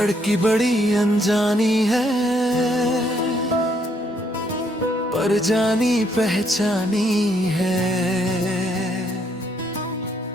लड़की बड़ी अनजानी है, पर जानी पहचानी है।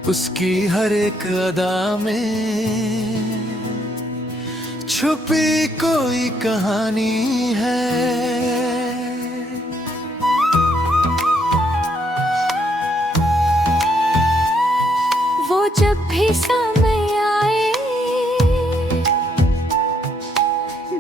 उसकी हर एक अदा में छुपी कोई कहानी है। वो जब भी सामने आए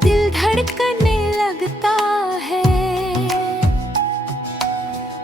दिल धड़कने लगता है।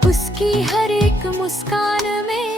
उसकी हर एक मुस्कान में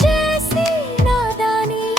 जैसी नादानी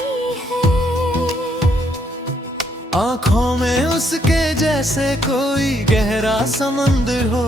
है। आँखों में उसके जैसे कोई गहरा समंदर हो,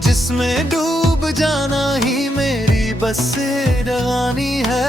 जिसमें डूब जाना ही मेरी बस से रवानी है।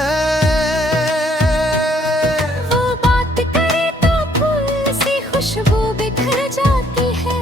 वो बात करे तो फूल सी खुशबू बिखर जाती है।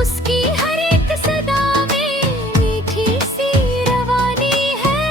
उसकी हर एक सदा में मीठी सी रवानी है।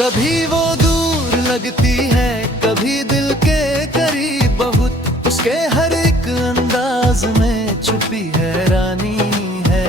कभी वो दूर लगती है, कभी दिल के करीब बहुत। उसके हर एक अंदाज में छुपी हैरानी है।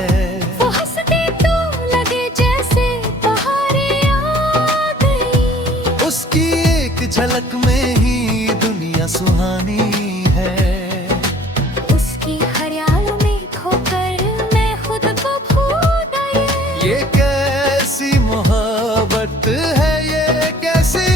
वो हंसते तो लगे जैसे बहारें आ गई। उसकी एक झलक में ही दुनिया सुहानी है। उसकी हरियालों में खोकर मैं खुद को भूल गई। ये कैसी मोहब्बत है, ये कैसी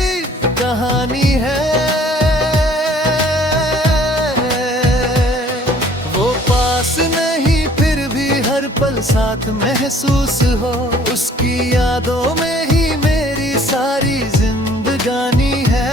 कहानी है। पल साथ महसूस हो, उसकी यादों में ही मेरी सारी जिंदगानी है।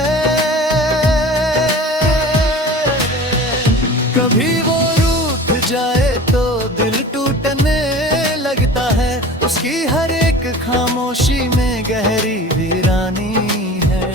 कभी वो रूठ जाए तो दिल टूटने लगता है। उसकी हर एक खामोशी में गहरी वीरानी है।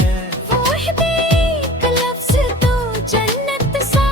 वो एक लफ्ज़ तो जन्नत सा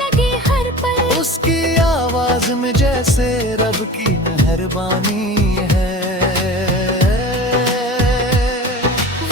लगे हर पल। उसकी आवाज में जैसे रब की मेहरबानी है।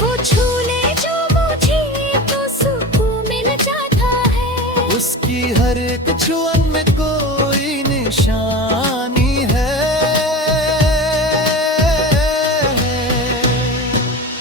वो छू ले जो मुझे तो सुकून मिल जाता है। उसकी हर एक छुअन में कोई निशानी है।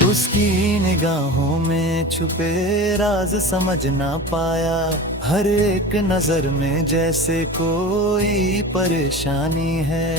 उसकी निगाहों में छुपे राज समझ ना पाया। हर एक नजर में जैसे कोई परेशानी है।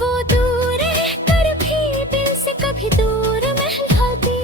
वो दूर रहकर भी दिल से कभी दूर महलाती।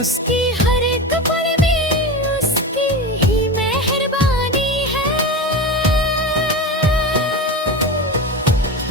उसकी हर एक पल में उसकी ही मेहरबानी है।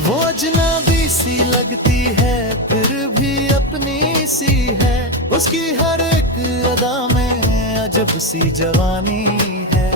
वो अजनबी सी लगती है, फिर भी अपनी सी है। उसकी हर एक अदा में अजब सी जवानी है।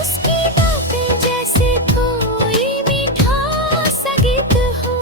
उसकी बातें जैसे कोई मीठा सा गीत हो।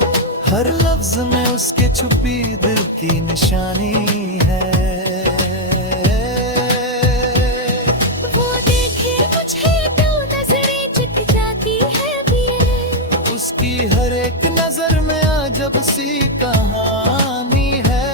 हर लफ्ज में उसके छुपी दिल की निशानी है। वो देखे मुझे तो नजरें झुक जाती है भी। उसकी हर एक नजर में अजब सी कहानी है।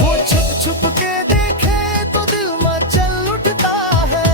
वो छुप छुप के देखे तो दिल मचल उठता है।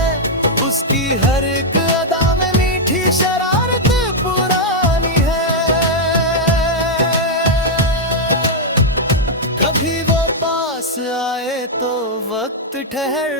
उसकी हर एक अदा में मीठी शरारत पुरानी है। कभी वो पास आए तो वक्त ठहर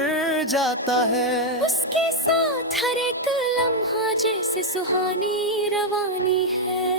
जाता है। उसके साथ हर एक लम्हा जैसे सुहानी रवानी है।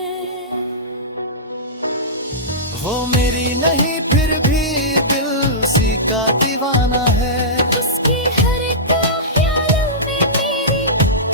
वो मेरी नहीं फिर भी दिल उसी का दीवाना है। उसकी हर एक ख्यालों में मेरी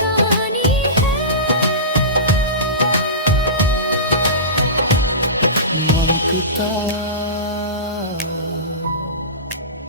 कहानी है। मनकता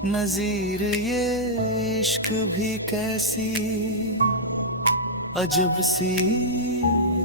नजीर ये इश्क भी कैसी अजब सी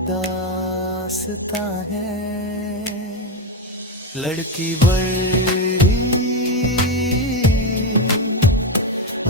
दास्तां है। लड़की बड़ी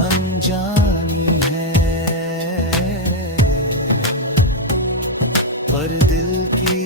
अनजानी है, पर दिल की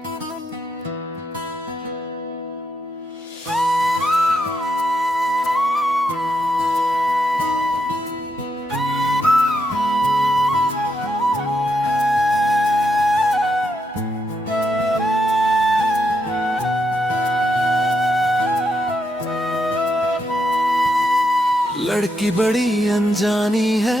लड़की बड़ी अनजानी है,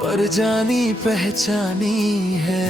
पर जानी पहचानी है।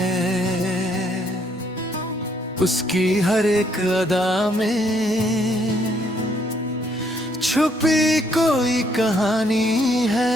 उसकी हर एक अदा में छुपी कोई कहानी है।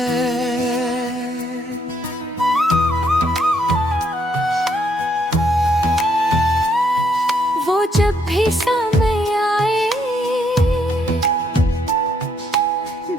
वो जब भी समय आए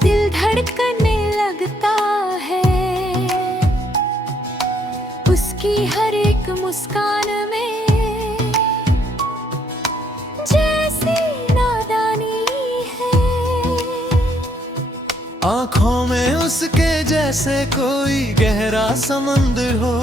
दिल धड़कने लगता है। उसकी हर एक मुस्कान में जैसे नादानी है। आँखों में उसके जैसे कोई गहरा समंदर हो,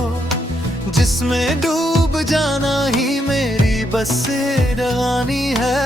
जिसमें डूब जाना ही मेरी बस से रवानी है।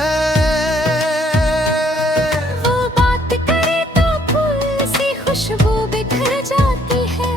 वो बात करे तो फूल सी खुशबू बिखर जाती है।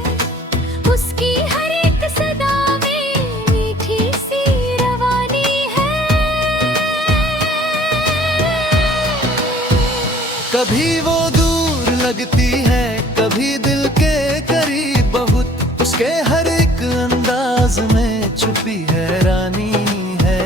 उसकी हर एक सदा में मीठी सी रवानी है। कभी वो दूर लगती है, कभी दिल के करीब बहुत। उसके हर एक अंदाज में छुपी हैरानी है।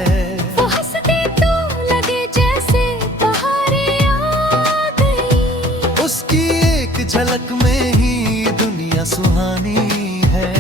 वो हंसते तो लगे जैसे बहारें आ गई। उसकी एक झलक में ही दुनिया सुहानी है।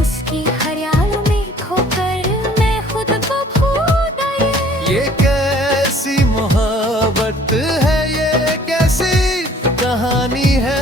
उसकी हरियालों में खोकर मैं खुद को भूल गई। ये कैसी मोहब्बत है, ये कैसी कहानी है।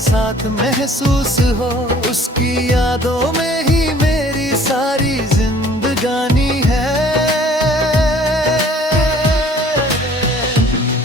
साथ महसूस हो, उसकी यादों में ही मेरी सारी जिंदगानी है।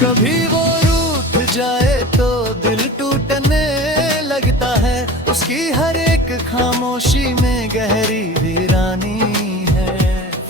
कभी वो रूठ जाए तो दिल टूटने लगता है। उसकी हर एक खामोशी में गहरी वीरानी है।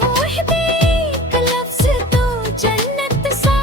वो एक लफ्ज़ तो जन्नत सा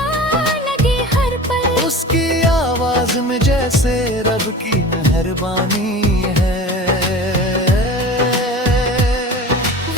लगे हर पल। उसकी आवाज में जैसे रब की मेहरबानी है।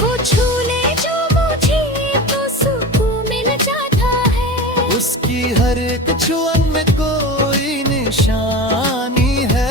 वो झूले जो मुझे तो सुकून मिल जाता है। उसकी हर एक छुअन में कोई निशानी है।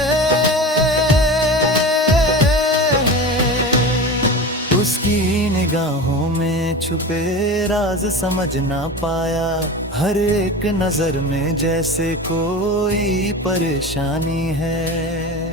उसकी निगाहों में छुपे राज समझ ना पाया। हर एक नजर में जैसे कोई परेशानी है।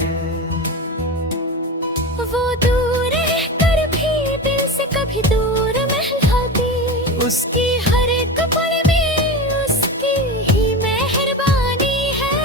वो दूर रहकर भी दिल से कभी दूर महलाती। उसकी हर एक पल में उसकी ही मेहरबानी है।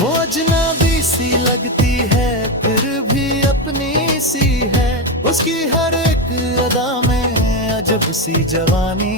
वो अजनबी सी लगती है, फिर भी अपनी सी है। उसकी हर एक अदा में अजब सी जवानी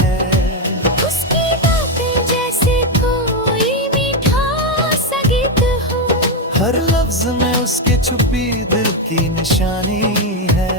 है। उसकी बातें जैसे कोई मीठा सा गीत हो। हर लफ्ज में उसके छुपी दिल की निशानी है।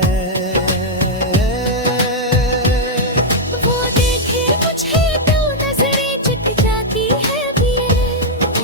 वो देखे मुझे तो नजरें चिट जाती है भी।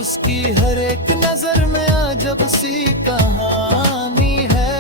उसकी हर एक नजर में अजब सी कहानी है।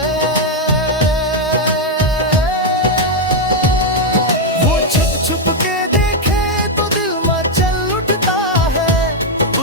वो छुप छुप के देखे तो दिल मचल उठता है।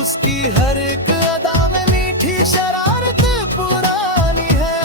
उसकी हर एक अदा में मीठी शरारत पुरानी है।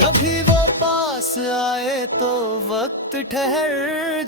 कभी वो पास आए तो वक्त ठहर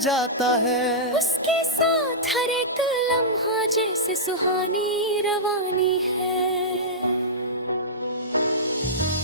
जाता है। उसके साथ हर एक लम्हा जैसे सुहानी रवानी है।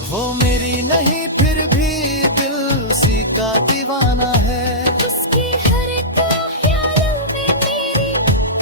वो मेरी नहीं फिर भी दिल उसी का दीवाना है। उसकी हर एक ख्यालों में मेरी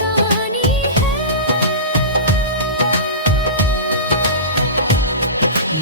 कहानी है।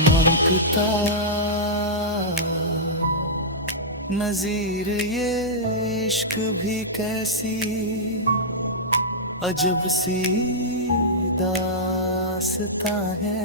मनकता नजीर ये इश्क भी कैसी अजब सी दास्तां है।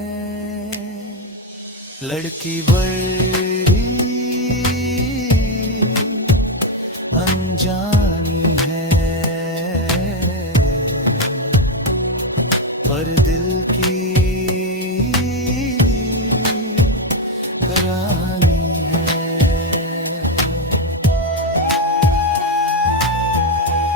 लड़की बड़ी अनजानी है, पर दिल की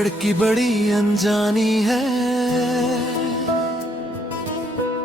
लड़की बड़ी अनजानी है,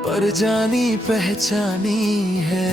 पर जानी पहचानी है।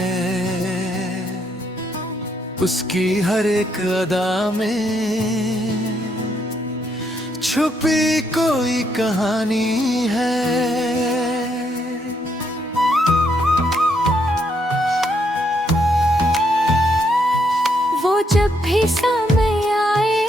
उसकी हर एक अदा में छुपी कोई कहानी है। वो जब भी सामने आए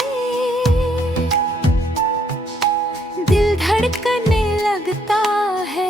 दिल धड़कने लगता है।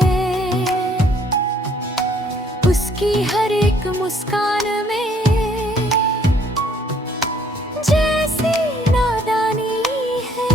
उसकी हर एक मुस्कान में जैसी नादानी है।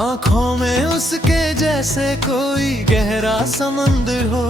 आँखों में उसके जैसे कोई गहरा समंदर हो,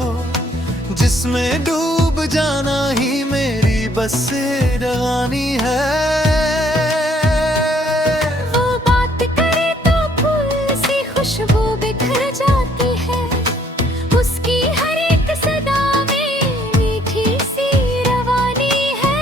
जिसमें डूब जाना ही मेरी बस से रवानी है। वो बात करे तो फूल सी खुशबू बिखर जाती है। उसकी हर एक सदा में मीठी सी रवानी है।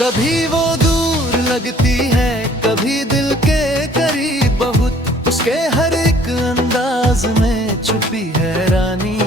कभी वो दूर लगती है, कभी दिल के करीब बहुत। उसके हर एक अंदाज में छुपी हैरानी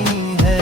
है।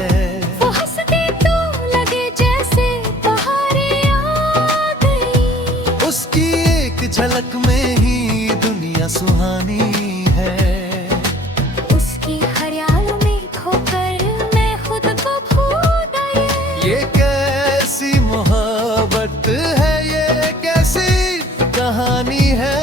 वो हंसते तो लगे जैसे बहारें आ गई। उसकी एक झलक में ही दुनिया सुहानी है। उसकी हरियाली में खोकर मैं खुद को भूल गई। ये कैसी मोहब्बत है, ये कैसी कहानी है।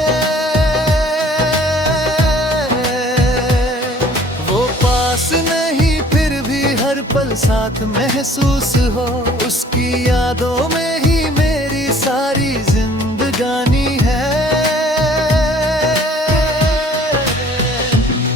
वो पास नहीं फिर भी हर पल साथ महसूस हो। उसकी यादों में ही मेरी सारी जिंदगानी है।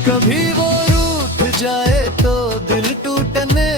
कभी वो रूठ जाए तो दिल टूटने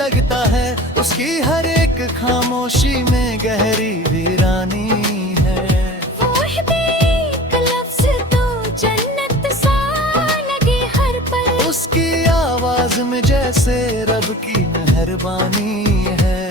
लगता है। उसकी हर एक खामोशी में गहरी वीरानी है। वो एक लफ्ज़ तो जन्नत सा लगे हर पल। उसकी आवाज में जैसे रब की मेहरबानी है।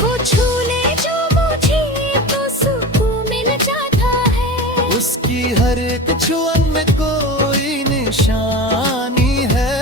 वो छूले जो मुझे तो सुकून मिल जाता है। उसकी हर एक छुअन में कोई निशानी है।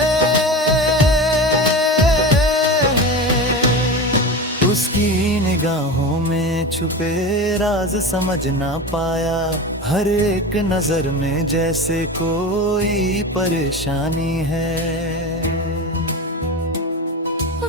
उसकी निगाहों में छुपे राज समझ ना पाया। हर एक नजर में जैसे कोई परेशानी है।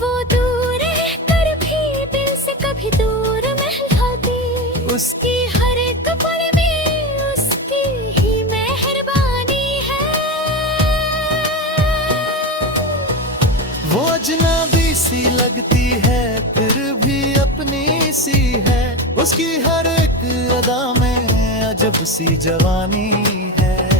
वो दूर रहकर भी दिल से कभी दूर नहीं होती। उसकी हर एक पल में उसकी ही मेहरबानी है। वो अजनबी सी लगती है, फिर भी अपनी सी है। उसकी हर एक अदा में अजब सी जवानी है।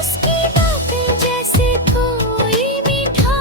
उसकी बातें जैसे कोई मीठा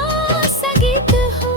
सा गीत हो।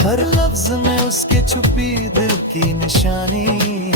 हर लफ्ज में उसके छुपी दिल की निशानी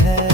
है।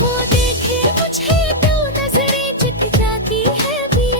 वो देखे मुझे तो नजरें चिट जाती है भी।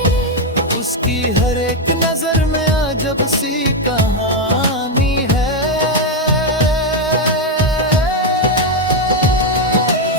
उसकी हर एक नजर में अजब सी कहानी है।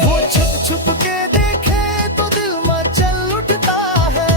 वो छुप छुप के देखे तो दिल मचल उठता है।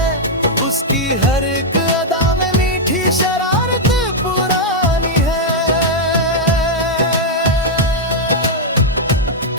उसकी हर एक अदा में मीठी शरारत पुरानी है।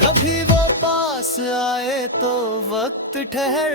कभी वो पास आए तो वक्त ठहर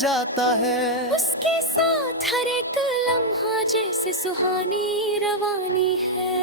जाता है। उसके साथ हर एक लम्हा जैसे सुहानी रवानी है।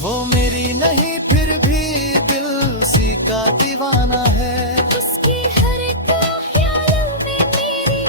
वो मेरी नहीं फिर भी दिल सी का दीवाना है। उसकी हर एक ख्याल में मेरी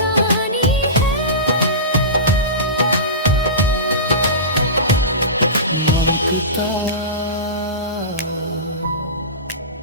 कहानी है। मनकता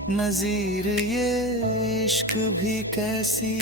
नजीर ये इश्क भी कैसी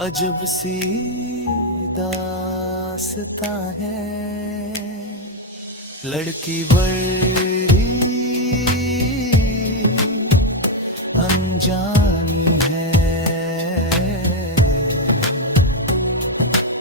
अजब सी दास्तां है। लड़की बड़ी अनजानी है,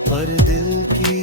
पर दिल की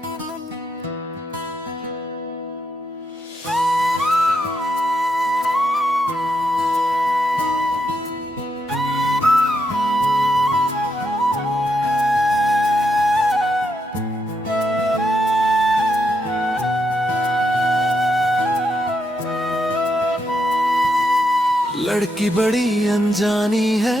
लड़की बड़ी अनजानी है,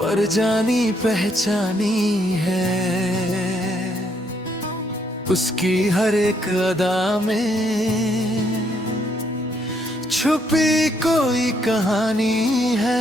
पर जानी पहचानी है। उसकी हर एक अदा में छुपी कोई कहानी है।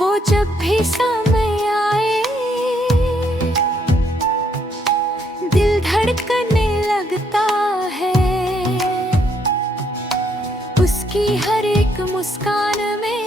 वो जब भी समय आए दिल धड़कने लगता है। उसकी हर एक मुस्कान में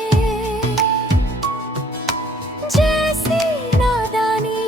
जैसी नादानी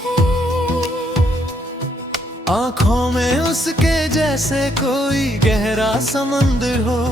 है। आँखों में उसके जैसे कोई गहरा समंदर हो,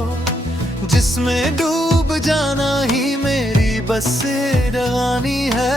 जिसमें डूब जाना ही मेरी बस से रवानी है।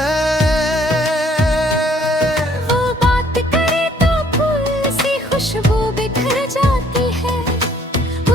वो बात करे तो फूल सी खुशबू बिखर जाती है।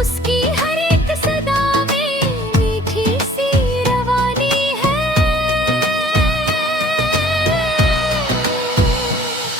उसकी हर एक सदा में मीठी सी रवानी है।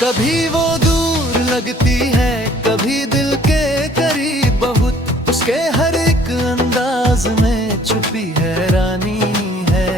कभी वो दूर लगती है, कभी दिल के करीब बहुत। उसके हर एक अंदाज में छुपी हैरानी है।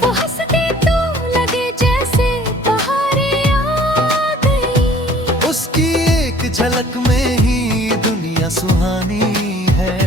वो हंसते तो लगे जैसे बहारें आ गई। उसकी एक झलक में ही दुनिया सुहानी है।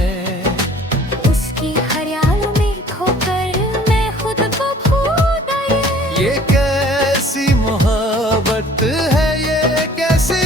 उसकी हरियालों में खोकर मैं खुद को भूल गई। ये कैसी मोहब्बत है, ये कैसी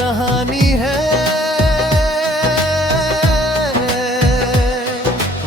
कहानी है।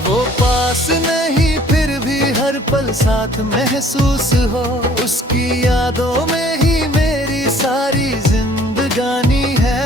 वो पास नहीं फिर भी हर पल साथ महसूस हो। उसकी यादों में ही मेरी सारी जिंदगानी है।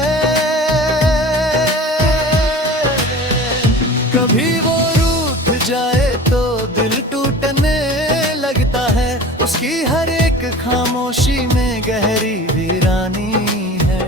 कभी वो रूठ जाए तो दिल टूटने लगता है। उसकी हर एक खामोशी में गहरी वीरानी है।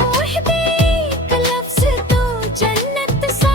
वो एक लफ्ज़ तो जन्नत सा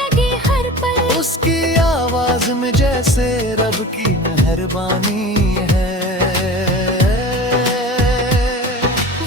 लगे हर पल। उसकी आवाज में जैसे रब की मेहरबानी है।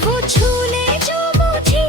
वो झूले जो मुझे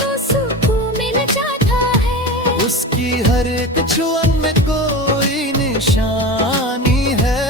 तो सुकून मिल जाता है। उसकी हर एक छुअन में कोई निशानी है।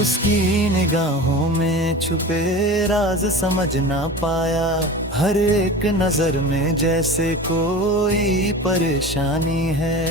उसकी निगाहों में छुपे राज समझ ना पाया। हर एक नजर में जैसे कोई परेशानी है।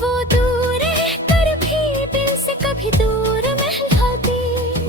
वो दूर रहकर भी दिल से कभी दूर नहीं होती।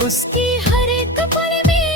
उसकी हर एक पल में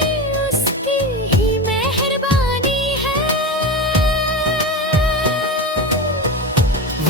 उसकी ही मेहरबानी है।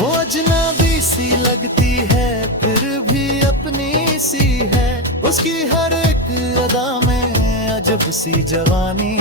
वो अजनबी सी लगती है, फिर भी अपनी सी है। उसकी हर एक अदा में अजब सी जवानी